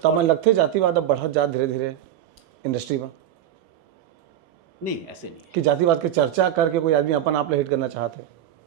तमन लगते जातिवाद अब बढ़त जात धीरे धीरे इंडस्ट्री में? नहीं, ऐसे नहीं। कि जातिवाद की चर्चा करके कोई आदमी अपन आप हिट करना चाहते?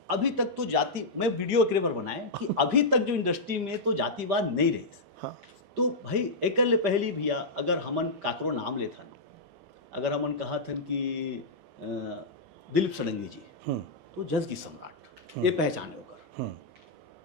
अभी तक तो जाति, मैं वीडियो क्रेमर बनाए कि अभी तक जो इंडस्ट्री में तो जातिवाद नहीं रही। हाँ। तो भाई एकल पहली भैया अगर हमन काकरो नाम ले थन, अगर हमन कहा थन कि दिलीप सडंगी जी तो जज की सम्राट, ये पहचान है ओकर।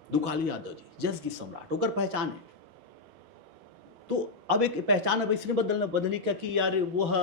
दुकाली यादव जी जज की सम्राट, ओकर पहचान है। तो अब एक पहचान अब इसने बदली क्या कि यार वह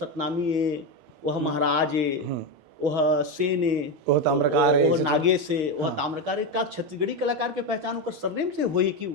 सतनामी है, वह महाराज है, वह सेन है, वह ताम्रकार है, वह नागेश है, वह ताम्रकार है। का छत्तीसगढ़ी कलाकार के पहचान होकर सरनेम से हुई कि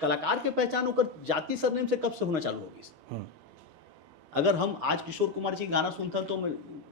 कलाकार के पहचान होकर जाति सरनेम से कब से होना चालू होगी? अगर हम आज किशोर कुमार जी गाना सुनथन तो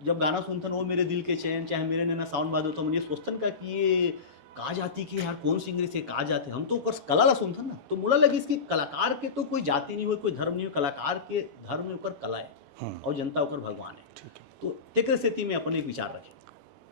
जब गाना सुनथन वो मेरे दिल के चैन, चाहे मेरे नैना सावन भादो, तो हम ये सोचतन का कि ये कहा जाती कि यार कौन सिंगरी से कहा जाते, हम तो ऊपर कला ला सुनथन ना, तो मुला लगी इसकी कलाकार के तो कोई जाति नहीं हो, कोई धर्म नहीं हो, कलाकार के धर्म में ऊपर कला है और जनता ऊपर भगवान है। ठीक है। तो तेकरे स्थिति में अपन एक विचार रखें।